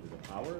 what is it, power?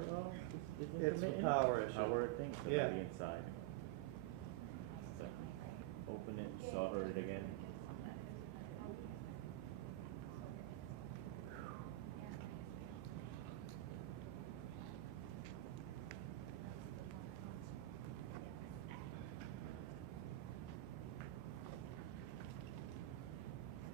Is It's a intermittent? power issue. Power thing, so Yeah. by the inside. So, open it, solder it again.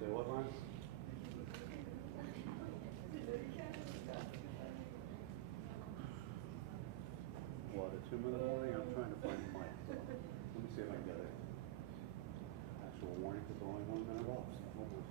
Say what line? What, at 2 in the morning? I'm trying to find the mic. Let me see if I can get it. Actual warning, because only 1 minute off. Hold on.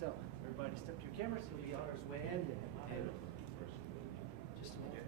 So, everybody step to your cameras, he'll be on his way in. And just a minute.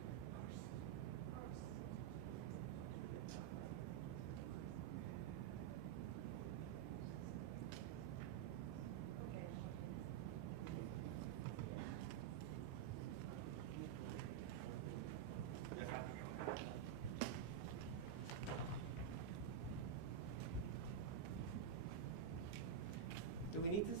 Do we need this?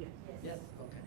Yes. Yes, okay.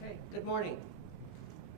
Okay, good morning.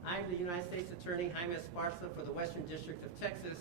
I'm the United States Attorney Jaime Esparza for the Western District of Texas,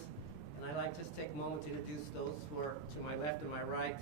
and I'd like to just take a moment to introduce those who are to my left and my right.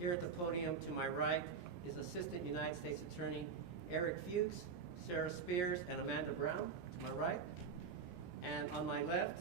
Here at the podium to my right is Assistant United States Attorney Eric Fuchs, Sarah Spears, and Amanda Brown to my right. And on my left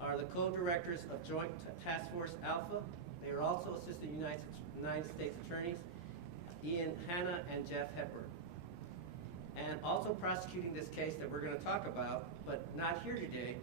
are the co-directors of Joint Task Force Alpha. They are also Assistant United States Attorneys, Ian Hanna and Jeff Hepburn. And also prosecuting this case that we're going to talk about, but not here today,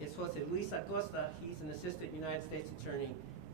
is Jose Luis Acosta. He's an Assistant United States Attorney,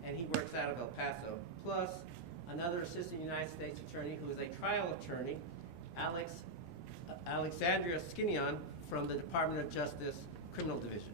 and he works out of El Paso. Plus, another Assistant United States Attorney who is a trial attorney, Alexandria Skinion from the Department of Justice Criminal Division.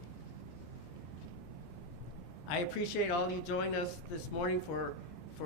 I appreciate all you joining us this morning for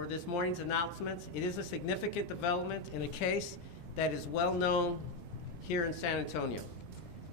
this morning's announcements. It is a significant development in a case that is well known here in San Antonio.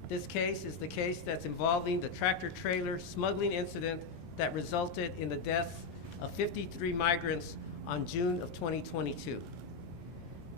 This case is the case that's involving the tractor-trailer smuggling incident that resulted in the deaths of 53 migrants on June of 2022.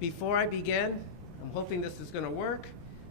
Before I begin, I'm hoping this is going to work.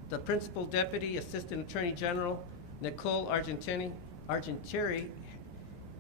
The Principal Deputy Assistant Attorney General, Nicole Argentieri,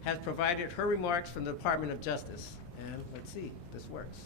has provided her remarks from the Department of Justice. And let's see if this works.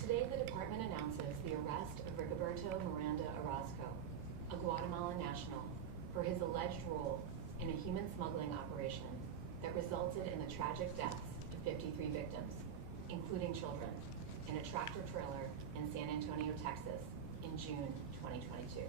Today, the department announces the arrest of Rigoberto Miranda Orozco, a Guatemalan national, for his alleged role in a human smuggling operation that resulted in the tragic deaths of 53 victims, including children, in a tractor trailer in San Antonio, Texas, in June 2022.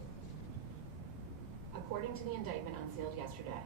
According to the indictment unsealed yesterday,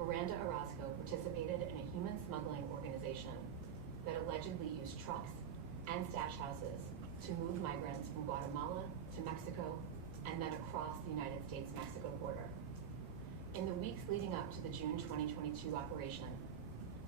Miranda Orozco participated in a human smuggling organization that allegedly used trucks, and stash houses to move migrants from Guatemala to Mexico and then across the United States-Mexico border. In the weeks leading up to the June 2022 operation,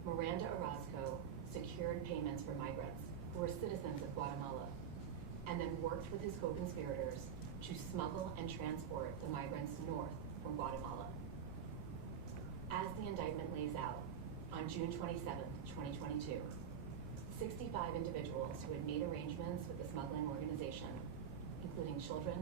Miranda Orozco secured payments for migrants who were citizens of Guatemala and then worked with his co-conspirators to smuggle and transport the migrants north from Guatemala. As the indictment lays out, on June 27, 2022, 65 individuals who had made arrangements with the smuggling organization, including children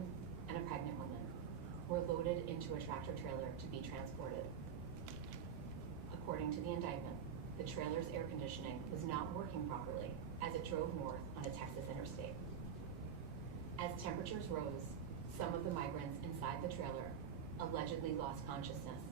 and a pregnant woman, were loaded into a tractor trailer to be transported. According to the indictment, the trailer's air conditioning was not working properly as it drove north on a Texas interstate. As temperatures rose, some of the migrants inside the trailer allegedly lost consciousness,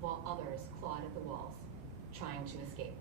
while others clawed at the walls, trying to escape.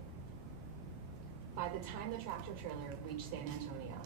By the time the tractor trailer reached San Antonio,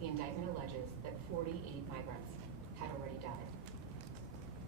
the indictment alleges that 48 migrants had already died,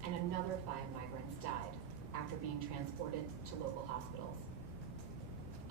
and another 5 migrants died after being transported to local hospitals.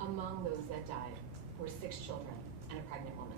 Among those that died were 6 children and a pregnant woman.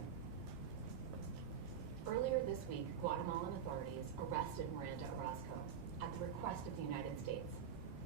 Earlier this week, Guatemalan authorities arrested Miranda Orozco at the request of the United States,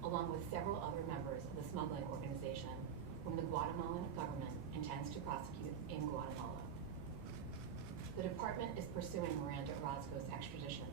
along with several other members of the smuggling organization whom the Guatemalan government intends to prosecute in Guatemala. The department is pursuing Miranda Orozco's extradition.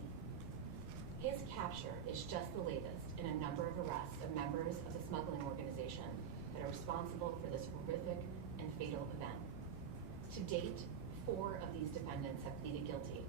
His capture is just the latest in a number of arrests of members of the smuggling organization that are responsible for this horrific and fatal event. To date, 4 of these defendants have pleaded guilty.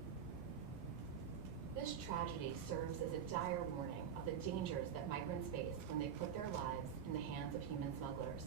This tragedy serves as a dire warning of the dangers that migrants face when they put their lives in the hands of human smugglers.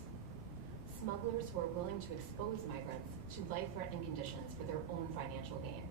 Smugglers who are willing to expose migrants to life-threatening conditions for their own financial gain.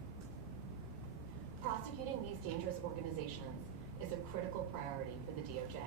Prosecuting these dangerous organizations is a critical priority for the DOJ.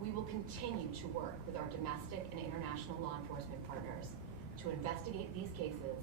We will continue to work with our domestic and international law enforcement partners to investigate these cases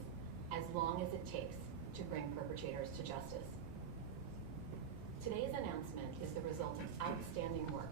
as long as it takes to bring perpetrators to justice. Today's announcement is the result of outstanding work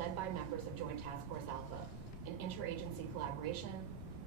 led by members of Joint Task Force Alpha, an interagency collaboration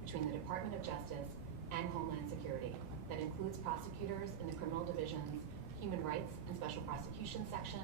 between the Department of Justice and Homeland Security that includes prosecutors in the Criminal Division's Human Rights and Special Prosecution Section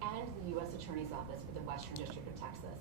and the U.S. Attorney's Office for the Western District of Texas.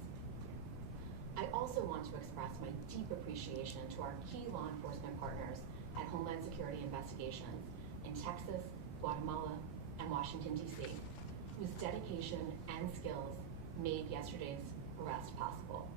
I also want to express my deep appreciation to our key law enforcement partners at Homeland Security Investigations in Texas, Guatemala, and Washington, D.C., whose dedication and skills made yesterday's arrest possible.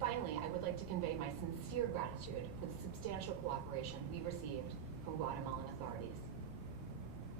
Finally, I would like to convey my sincere gratitude for the substantial cooperation we received from Guatemalan authorities.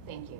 Thank you.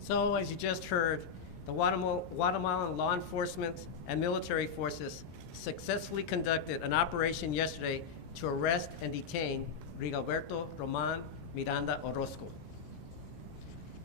So, as you just heard, the Guatemalan law enforcement and military forces successfully conducted an operation yesterday to arrest and detain Rigoberto Roman Miranda Orozco.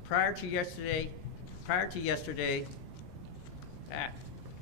Prior to yesterday,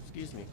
excuse me.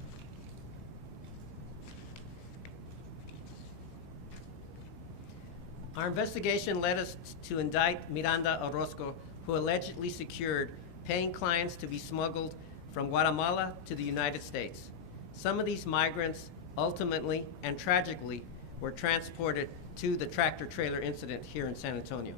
Our investigation led us to indict Miranda Orozco, who allegedly secured paying clients to be smuggled from Guatemala to the United States. Some of these migrants ultimately and tragically were transported to the tractor trailer incident here in San Antonio.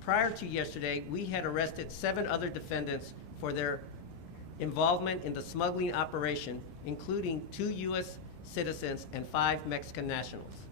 Prior to yesterday, we had arrested 7 other defendants for their involvement in the smuggling operation, including 2 U.S. citizens and 5 Mexican nationals.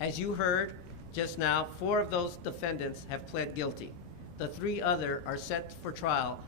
As you heard just now, 4 of those defendants have pled guilty. The 3 other are set for trial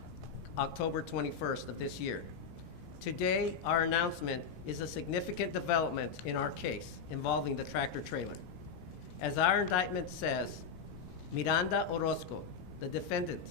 October 21st of this year. Today, our announcement is a significant development in our case involving the tractor trailer. As our indictment says, Miranda Orozco, the defendant,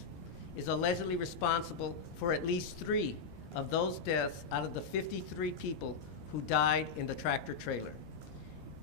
is allegedly responsible for at least 3 of those deaths out of the 53 people who died in the tractor trailer.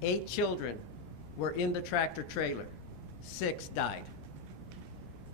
8 children were in the tractor trailer. 6 died.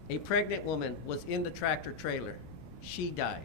A pregnant woman was in the tractor trailer. She died.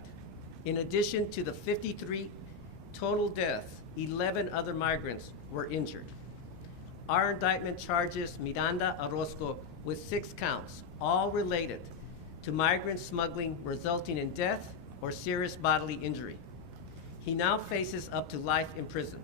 In addition to the 53 total deaths, 11 other migrants were injured. Our indictment charges Miranda Orozco with 6 counts, all related to migrant smuggling resulting in death or serious bodily injury. He now faces up to life in prison.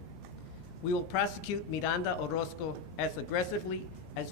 We will prosecute Miranda Orozco as aggressively as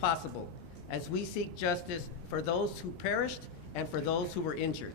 possible, as we seek justice for those who perished and for those who were injured.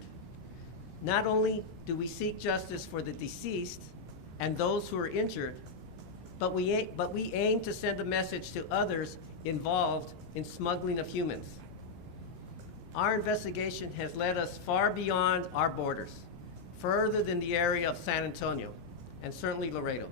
Not only do we seek justice for the deceased and those who are injured, but we aim to send a message to others involved in smuggling of humans. Our investigation has led us far beyond our borders, further than the area of San Antonio, and certainly Laredo,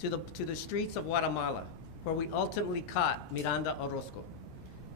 to the streets of Guatemala, where we ultimately caught Miranda Orozco.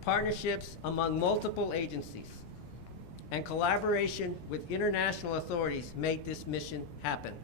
Partnerships among multiple agencies and collaboration with international authorities make this mission happen.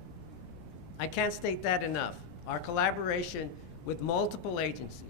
I can't state that enough. Our collaboration with multiple agencies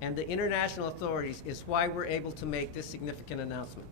and the international authorities is why we're able to make this significant announcement.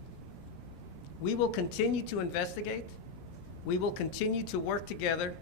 We will continue to investigate. We will continue to work together.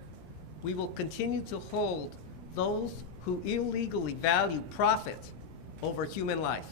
We will continue to hold those who illegally value profit over human life.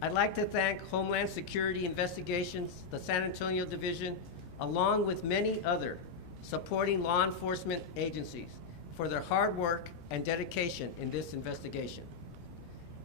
I'd like to thank Homeland Security Investigations, the San Antonio Division, along with many other supporting law enforcement agencies for their hard work and dedication in this investigation.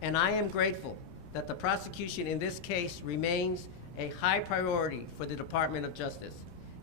And I am grateful that the prosecution in this case remains a high priority for the Department of Justice.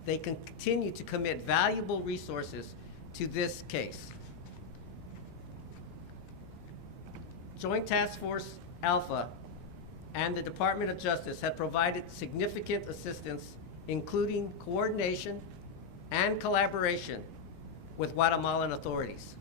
They continue to commit valuable resources to this case. Joint Task Force Alpha and the Department of Justice have provided significant assistance, including coordination and collaboration with Guatemalan authorities.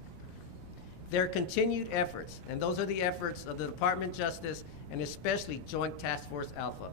Their continued efforts, and those are the efforts of the Department of Justice and especially Joint Task Force Alpha,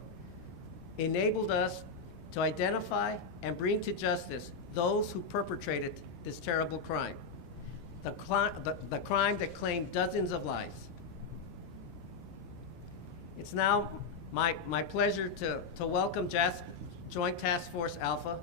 enabled us to identify and bring to justice those who perpetrated this terrible crime, the crime that claimed dozens of lives. It's now my pleasure to welcome Joint Task Force Alpha,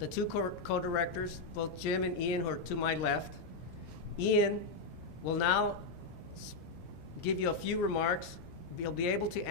the two co-directors, both Jim and Ian, who are to my left. Ian will now give you a few remarks. He'll be able to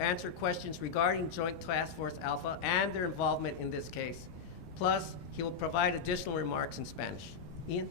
answer questions regarding Joint Task Force Alpha and their involvement in this case. Plus, he will provide additional remarks in Spanish. Ian?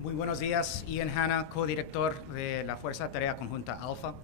Muy buenos días, Ian Hanna, co-director de la Fuerza de Tarea Conjunta Alfa.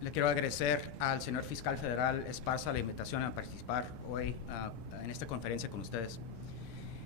Le quiero agradecer al señor fiscal federal Esparza la invitación a participar hoy en esta conferencia con ustedes.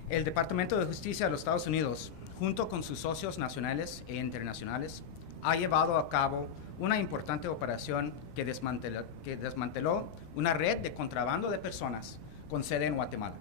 El Departamento de Justicia de los Estados Unidos, junto con sus socios nacionales e internacionales, ha llevado a cabo una importante operación que desmanteló una red de contrabando de personas con sede en Guatemala.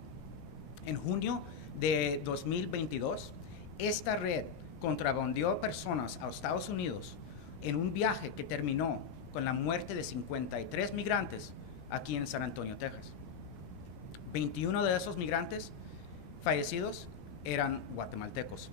En junio de 2022, esta red contrabandeó personas a Estados Unidos en un viaje que terminó con la muerte de 53 migrantes aquí en San Antonio, Texas. 21 de esos migrantes fallecidos eran guatemaltecos.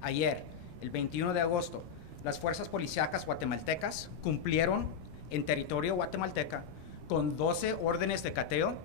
Ayer, el 21 de agosto, las fuerzas policíacas guatemaltecas cumplieron en territorio guatemalteca con 12 órdenes de cateo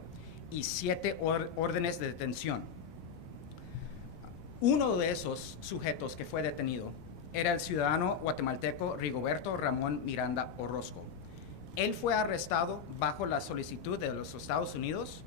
y 7 órdenes de detención. Uno de esos sujetos que fue detenido era el ciudadano guatemalteco Rigoberto Ramón Miranda Orozco. Él fue arrestado bajo la solicitud de los Estados Unidos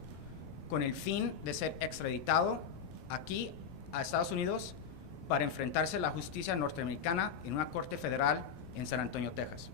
con el fin de ser extraditado aquí a Estados Unidos para enfrentarse a la justicia norteamericana en una corte federal en San Antonio, Texas.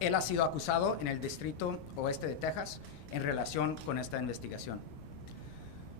Él ha sido acusado en el Distrito Oeste de Texas en relación con esta investigación.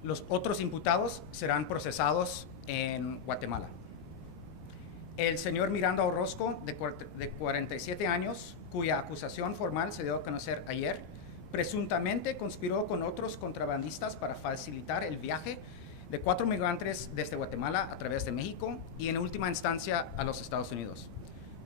Los otros imputados serán procesados en Guatemala. El señor Miranda Orozco, de 47 años, cuya acusación formal se dio a conocer ayer, presuntamente conspiró con otros contrabandistas para facilitar el viaje de 4 migrantes desde Guatemala a través de México y en última instancia a los Estados Unidos.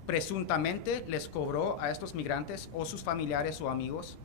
Presuntamente les cobró a estos migrantes o sus familiares o amigos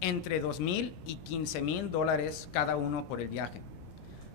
entre $2,000 y $15,000 cada uno por el viaje.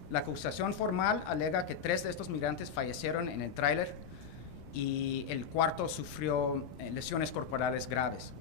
La acusación formal alega que 3 de estos migrantes fallecieron en el tráiler y el cuarto sufrió lesiones corporales graves.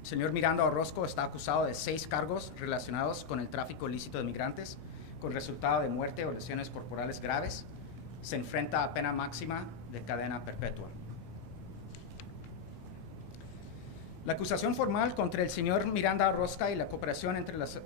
El señor Miranda Orozco está acusado de 6 cargos relacionados con el tráfico ilícito de migrantes, con resultado de muerte o lesiones corporales graves, se enfrenta a pena máxima de cadena perpetua. La acusación formal contra el señor Miranda Orozco y la cooperación entre las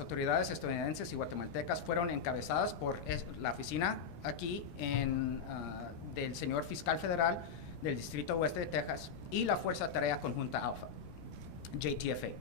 autoridades estadounidenses y guatemaltecas fueron encabezadas por la oficina aquí del señor fiscal federal del Distrito Oeste de Texas y la Fuerza Tarea Conjunta Alpha, JTFA.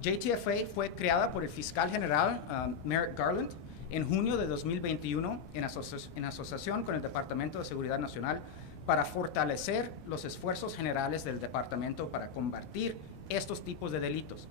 JTFA fue creada por el fiscal general Merrick Garland en junio de 2021 en asociación con el Departamento de Seguridad Nacional para fortalecer los esfuerzos generales del departamento para combatir estos tipos de delitos.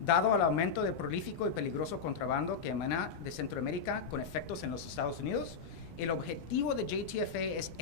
Dado el aumento de prolífico y peligroso contrabando que emana de Centroamérica con efectos en los Estados Unidos, el objetivo de JTFA es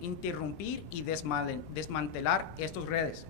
interrumpir y desmantelar estas redes.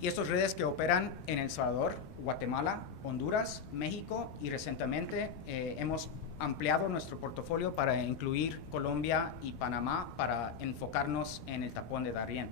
Y estas redes que operan en El Salvador, Guatemala, Honduras, México y recientemente hemos ampliado nuestro portafolio para incluir Colombia y Panamá para enfocarnos en el tapón de Darién.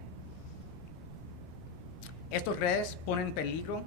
Estas redes ponen en peligro,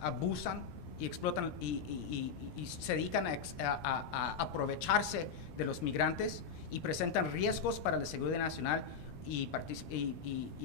abusan y explotan y se dedican a aprovecharse de los migrantes y presentan riesgos para la seguridad nacional y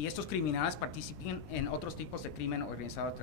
estos criminales participan en otros tipos de crimen organizado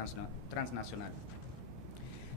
transnacional.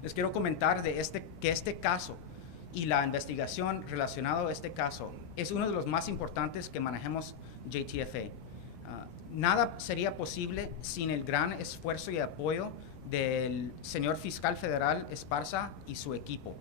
Les quiero comentar que este caso y la investigación relacionada a este caso es uno de los más importantes que manejemos JTFA. Nada sería posible sin el gran esfuerzo y apoyo del señor fiscal federal Esparza y su equipo.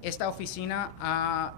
Esta oficina ha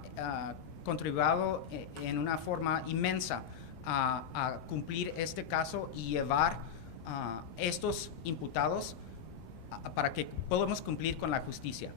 contribuido en una forma inmensa a cumplir este caso y llevar estos imputados para que podamos cumplir con la justicia.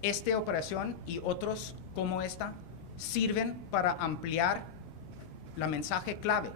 Esta operación y otros como esta sirven para ampliar la mensaje clave,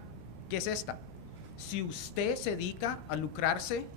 que es esta. Si usted se dedica a lucrarse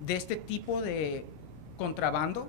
de este tipo de contrabando,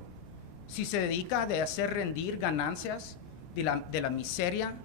si se dedica a hacer rendir ganancias de la miseria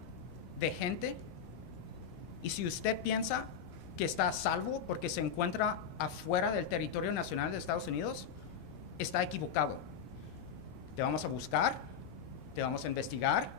de gente, y si usted piensa que está a salvo porque se encuentra afuera del territorio nacional de Estados Unidos, está equivocado. Te vamos a buscar, te vamos a investigar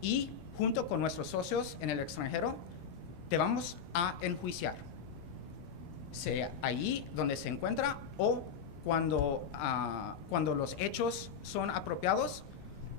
y junto con nuestros socios en el extranjero te vamos a enjuiciar, sea allí donde se encuentra o cuando los hechos son apropiados,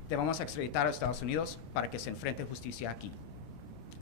te vamos a extraditar a Estados Unidos para que se enfrente justicia aquí.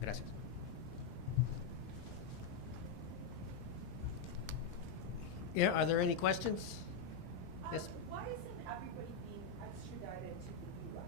Gracias. Yeah, are there any questions? Yes. Why isn't everybody being extradited to the U.S.?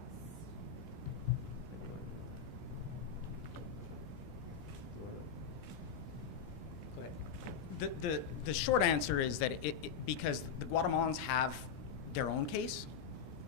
Go ahead. The short answer is that because the Guatemalans have their own case,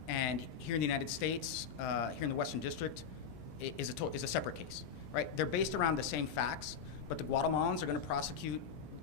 and here in the United States, here in the Western District, is a separate case, right? They're based around the same facts, but the Guatemalans are going to prosecute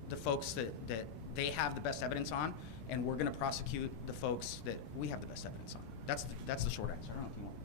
the folks that they have the best evidence on, and we're going to prosecute the folks that we have the best evidence on. That's the short answer. I don't know if you want.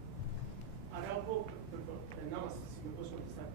Arauco, perdón, nada más, si me puedes contestar.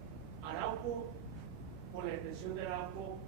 Arauco, con la intención de Arauco,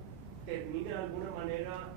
termina de alguna manera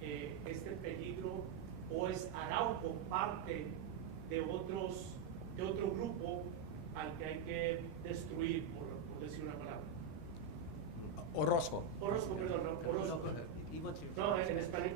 este peligro, o es Arauco parte de otro grupo al que hay que destruir, por decir una palabra. Orozco. Orozco, perdón, no, Orozco. No, go ahead. You want to- No, en español.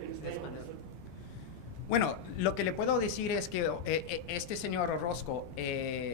Bueno, lo que le puedo decir es que este señor Orozco,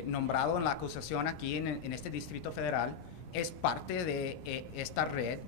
nombrado en la acusación aquí en este Distrito Federal, es parte de esta red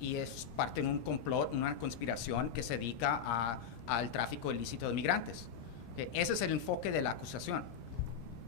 y es parte de un complot, una conspiración que se dedica al tráfico ilícito de migrantes. Ese es el enfoque de la acusación.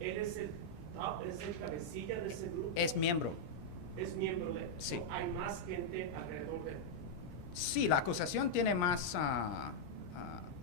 Él es el cabecilla de ese grupo. Es miembro. Es miembro de él. Sí. So, hay más gente alrededor de él. Sí, la acusación tiene más,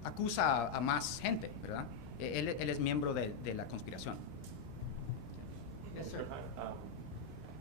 acusa a más gente, ¿verdad? Él es miembro de la conspiración. Yes, sir.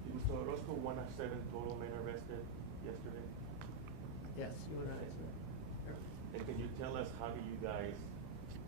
Did Mr. Orozco want to 7 total men arrested yesterday? Yes, you want to answer? And can you tell us how do you guys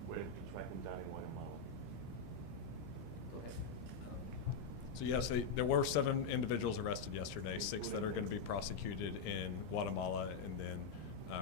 were to track him down in Guatemala? Go ahead. So yes, there were 7 individuals arrested yesterday, 6 that are going to be prosecuted in Guatemala, and then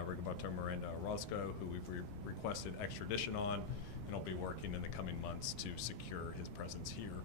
Rigoberto Miranda Orozco, who we've requested extradition on, and he'll be working in the coming months to secure his presence here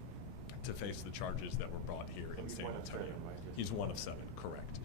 to face the charges that were brought here So in he's San one of Antonio. seven, right? He's one of seven, correct.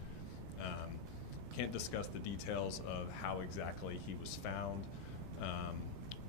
Can't discuss the details of how exactly he was found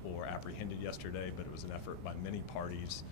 or apprehended yesterday, but it was an effort by many parties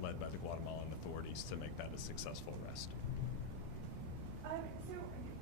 led by the Guatemalan authorities to make that a successful arrest. So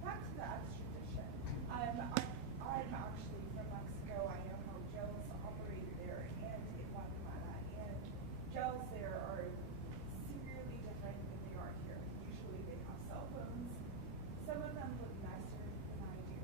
back to the extradition. I'm actually from Mexico. I know how jails operate there and in Guatemala. And jails there are severely different than they are here. Usually they have cell phones. Some of them look nicer than I do.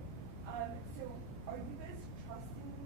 So are you guys trusting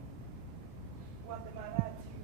Guatemala to,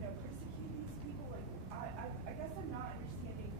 persecute these people? Like, I guess I'm not understanding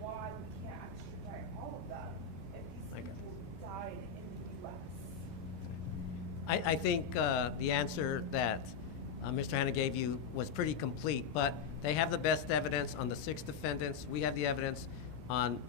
why we can't extradite all of them if these people died in the U.S. I think the answer that Mr. Hanna gave you was pretty complete, but they have the best evidence on the 6 defendants. We have the evidence on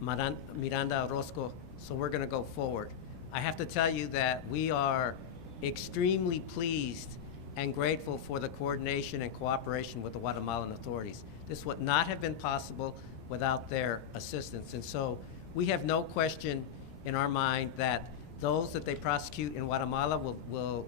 Miranda Orozco, so we're going to go forward. I have to tell you that we are extremely pleased and grateful for the coordination and cooperation with the Guatemalan authorities. This would not have been possible without their assistance. And so we have no question in our mind that those that they prosecute in Guatemala will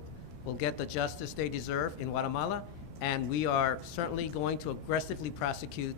get the justice they deserve in Guatemala, and we are certainly going to aggressively prosecute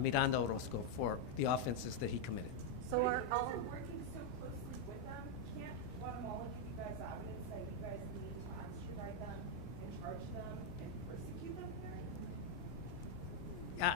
Miranda Orozco for the offenses that he committed. So So if are you guys all, are working so closely with them, can't Guatemala give you guys evidence that you guys need to extradite them and charge them and persecute them here?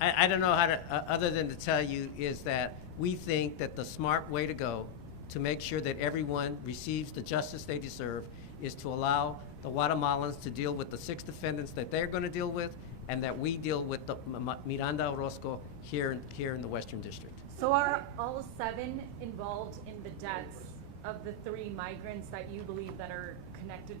I don't know how to, other than to tell you, is that we think that the smart way to go to make sure that everyone receives the justice they deserve is to allow the Guatemalans to deal with the 6 defendants that they're going to deal with, and that we deal with the Miranda Orozco here in the Western District. so are all 7 involved in the deaths of the 3 migrants that you believe that are connected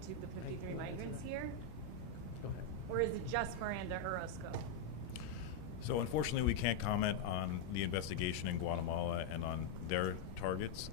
to the 53 migrants here? Go ahead. Or is it just Miranda Orozco? So unfortunately, we can't comment on the investigation in Guatemala and on their targets,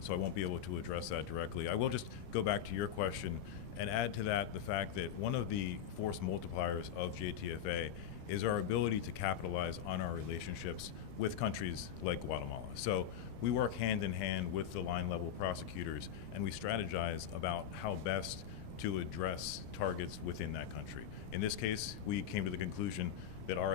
so I won't be able to address that directly. I will just go back to your question and add to that the fact that one of the force multipliers of JTFA is our ability to capitalize on our relationships with countries like Guatemala. So we work hand in hand with the line level prosecutors, and we strategize about how best to address targets within that country. In this case, we came to the conclusion that our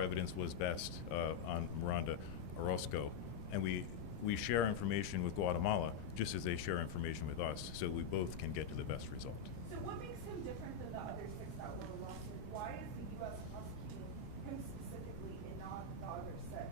evidence was best on Miranda Orozco, and we share information with Guatemala just as they share information with us, so we both can get to the best result. So what makes him different than the other 6 that were arrested? Why is the U.S. prosecuting him specifically and not the other 6?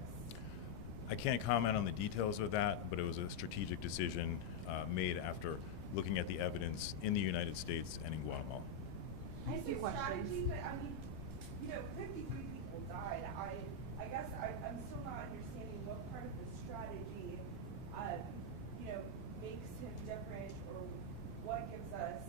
I can't comment on the details of that, but it was a strategic decision made after looking at the evidence in the United States and in Guatemala. I have 2 Strategy, questions. but I mean, 53 people died. I guess I'm still not understanding what part of the strategy, makes him different, or what gives us,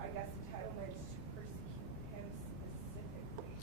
I guess, entitlement to persecute him specifically.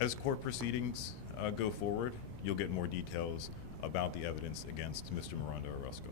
As court proceedings go forward, you'll get more details about the evidence against Mr. Miranda Orozco.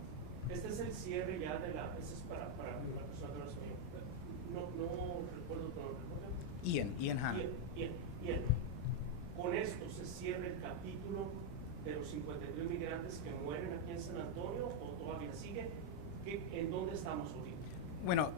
Este es el cierre ya de la, ese es para una persona que no es mío. No recuerdo tu nombre, ¿recuerdan? Ian Hanna. Ian. Con esto se cierra el capítulo de los 53 migrantes que mueren aquí en San Antonio, o todavía sigue. ¿En dónde estamos ahorita? Bueno,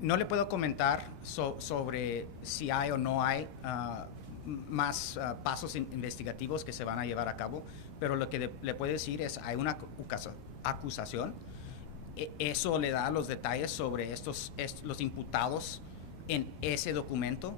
no le puedo comentar sobre si hay o no hay más pasos investigativos que se van a llevar a cabo, pero lo que le puedo decir es hay una acusación. Eso le da los detalles sobre los imputados en ese documento.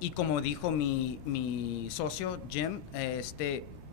Y como dijo mi socio Jim,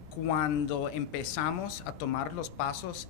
cuando empezamos a tomar los pasos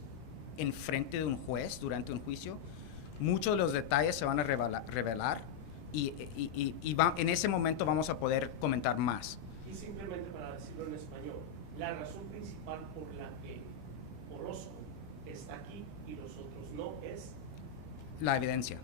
en frente de un juez durante un juicio, muchos de los detalles se van a revelar y en ese momento vamos a poder comentar más. Y simplemente para decirlo en español, la razón principal por la que Orozco está aquí y los otros no es La evidencia.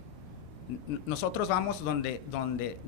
Nosotros vamos donde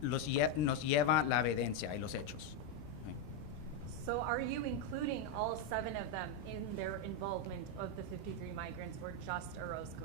nos lleva la evidencia y los hechos. So are you including all 7 of them in their involvement of the 53 migrants or just Orozco?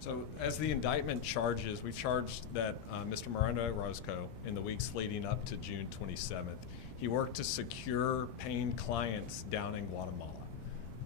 So as the indictment charges, we charged that Mr. Miranda Orozco, in the weeks leading up to June 27th, he worked to secure paying clients down in Guatemala.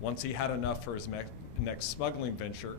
Once he had enough for his next smuggling venture,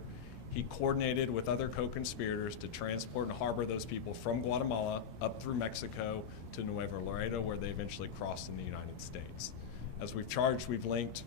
he coordinated with other co-conspirators to transport and harbor those people from Guatemala up through Mexico to Nuevo Laredo, where they eventually crossed in the United States. As we've charged, we've linked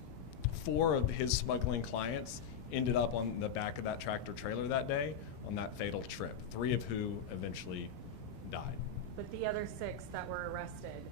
4 of his smuggling clients ended up on the back of that tractor trailer that day on that fatal trip, 3 of who eventually died. But the other 6 that were arrested,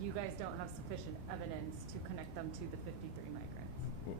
you guys don't have sufficient evidence to connect them to the 53 migrants.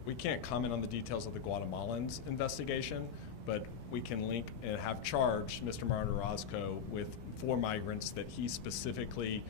We can't comment on the details of the Guatemalans' investigation, but we can link and have charged Mr. Miranda Orozco with 4 migrants that he specifically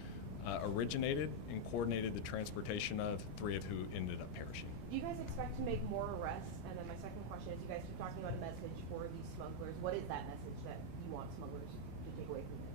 originated and coordinated the transportation of, 3 of who ended up perishing. Do you guys expect to make more arrests? And then my second question is, you guys keep talking about a message for these smugglers. What is that message that you want smugglers to take away from this?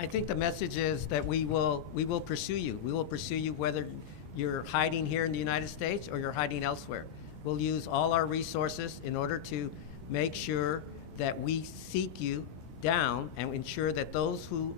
I think the message is that we will pursue you. We will pursue you whether you're hiding here in the United States or you're hiding elsewhere. We'll use all our resources in order to make sure that we seek you down and ensure that those who,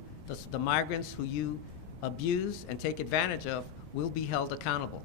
the migrants who you abuse and take advantage of, will be held accountable.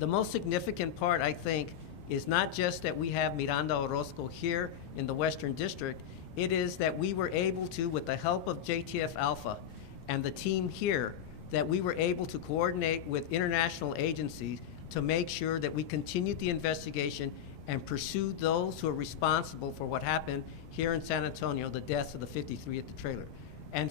The most significant part, I think, is not just that we have Miranda Orozco here in the Western District, it is that we were able to, with the help of JTF Alpha and the team here, that we were able to coordinate with international agencies to make sure that we continued the investigation and pursue those who are responsible for what happened here in San Antonio, the deaths of the 53 at the trailer. And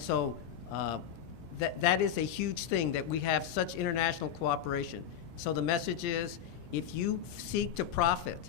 so that is a huge thing, that we have such international cooperation. So the message is, if you seek to profit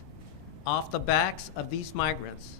off the backs of these migrants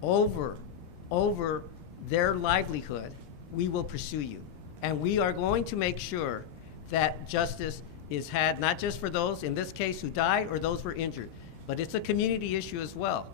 over their livelihood, we will pursue you. And we are going to make sure that justice is had, not just for those, in this case, who died or those who were injured, but it's a community issue as well.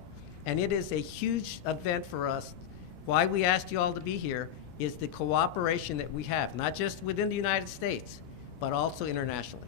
And it is a huge event for us. Why we asked you all to be here is the cooperation that we have, not just within the United States, but also internationally.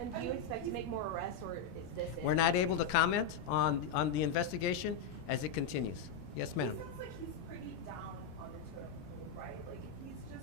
And do you expect to make more arrests, or is this it? We're not able to comment on the investigation as it continues. Yes, ma'am. He sounds like he's pretty down on the totem pole, right? Like, if he's just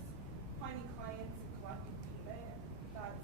finding clients and collecting payment, that's,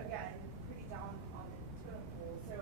again, pretty down on the totem pole. So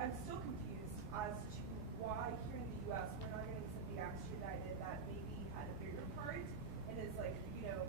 I'm still confused as to why here in the U.S. we're not getting somebody extradited that maybe had a bigger part and is, like, you know,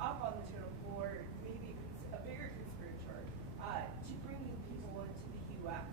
up on the totem pole, or maybe a bigger conspirator to bringing people into the U.S.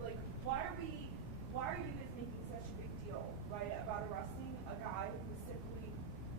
Like, why are you guys making such a big deal, right, about arresting a guy who's simply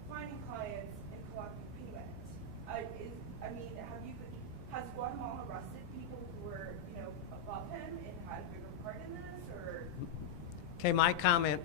finding clients and collecting payment? Has Guatemala arrested people who were, you know, above him and had a bigger part in this, or? Okay, my comment,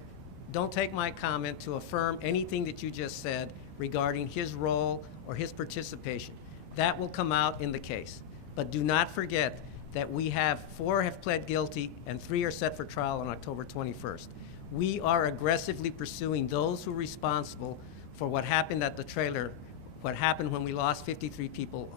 don't take my comment to affirm anything that you just said regarding his role or his participation. That will come out in the case. But do not forget that we have 4 have pled guilty and 3 are set for trial on October 21st. We are aggressively pursuing those who are responsible for what happened at the trailer, what happened when we lost 53 people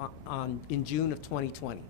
in June of 2020.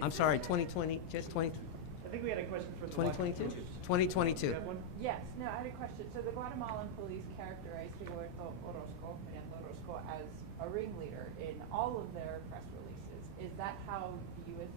I'm sorry, 2020, just 20? I think we had a question for the 2022? Do 2022. you have one? Yes, no, I had a question. So the Guatemalan police characterized Rigoberto Orozco, Miranda Orozco, as a ringleader in all of their press releases. Is that how the U.S.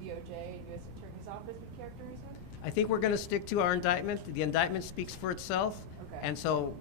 DOJ and U.S. Attorney's Office would characterize him? I think we're going to stick to our indictment. The indictment speaks for itself. Okay. And so,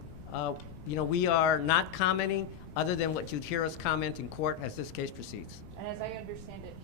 you know, we are not commenting other than what you'd hear us comment in court as this case proceeds. And as I understand it,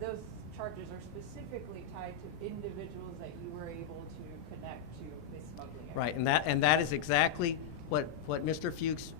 those charges are specifically tied to individuals that you were able to connect to this smuggling. Right, and that is exactly what Mr. Fuchs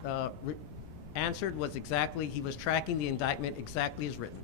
answered, was exactly, he was tracking the indictment exactly as written.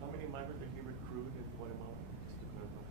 How many migrants did he recruit in Guatemala? Just to clarify.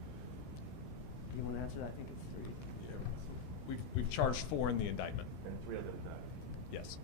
Do you want to answer that? I think it's 3. Yeah. We've charged 4 in the indictment. And 3 of them died. Yes.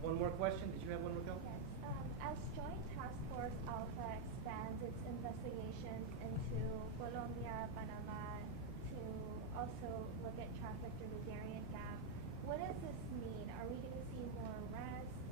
One more question. Did you have one, Raquel? Yes. As Joint Task Force Alpha expands its investigations into Colombia, Panama, to also look at traffic through the Darien Gap, what does this mean? Are we going to see more arrests?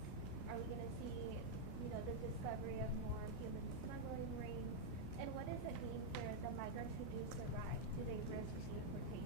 Are we going to see, you know, the discovery of more human smuggling rings? And what does it mean for the the migrants who do survive, do they risk deportation?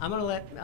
I'm going to let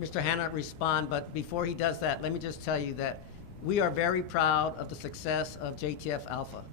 Mr. Hanna respond, but before he does that, let me just tell you that we are very proud of the success of JTF Alpha.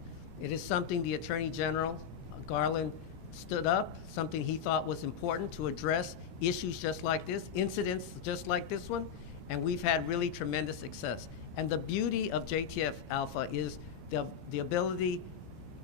It is something the Attorney General, Garland, stood up, something he thought was important to address issues just like this, incidents just like this one, and we've had really tremendous success. And the beauty of JTF Alpha is the ability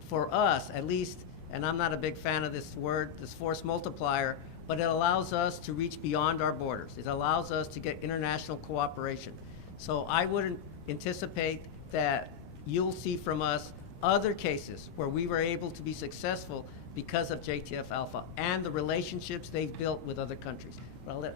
for us, at least, and I'm not a big fan of this word, this force multiplier, but it allows us to reach beyond our borders. It allows us to get international cooperation. So I wouldn't anticipate that you'll see from us other cases where we were able to be successful because of JTF Alpha and the relationships they've built with other countries. But I'll let.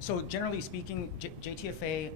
So generally speaking, JTFA,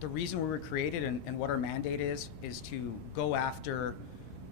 the reason we were created and what our mandate is to go after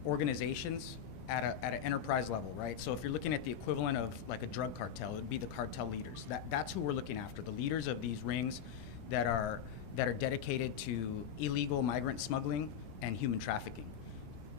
organizations at an enterprise level, right? So if you're looking at the equivalent of like a drug cartel, it would be the cartel leaders. That's who we're looking after, the leaders of these rings that are dedicated to illegal migrant smuggling and human trafficking.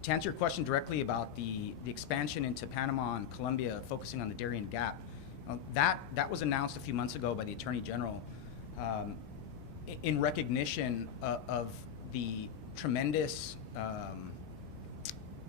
To answer your question directly about the expansion into Panama and Colombia, focusing on the Darien Gap, that was announced a few months ago by the Attorney General in recognition of the tremendous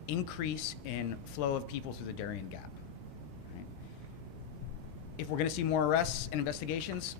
increase in flow of people through the Darien Gap. Right? If we're going to see more arrests and investigations,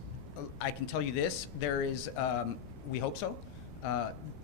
I can tell you this, there is, we hope so.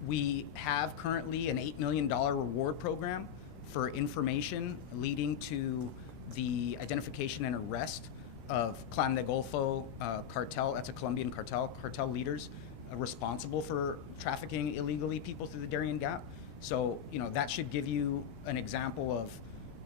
We have currently an $8 million reward program for information leading to the identification and arrest of Clan de Golfo cartel, that's a Colombian cartel leaders responsible for trafficking illegally people through the Darien Gap. So, you know, that should give you an example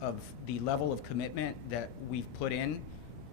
of the level of commitment that we've put in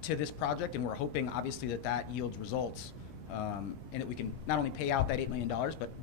to this project, and we're hoping, obviously, that yields results, and that we can not only pay out that $8 million,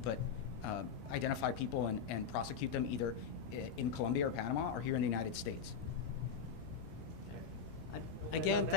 but identify people and prosecute them either in Colombia or Panama or here in the United States. Again,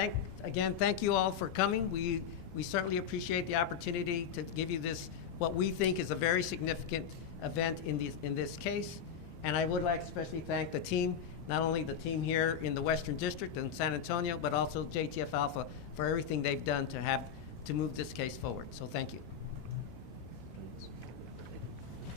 thank you all for coming. We certainly appreciate the opportunity to give you this, what we think is a very significant event in this case. And I would like to especially thank the team, not only the team here in the Western District in San Antonio, but also JTF Alpha for everything they've done to move this case forward. So thank you.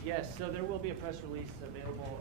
Yes, so there will be a press release available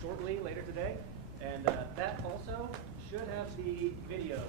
shortly, later today. And that also should have the video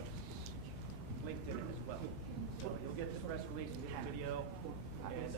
linked in it as well. So you'll get the press release and get the video. And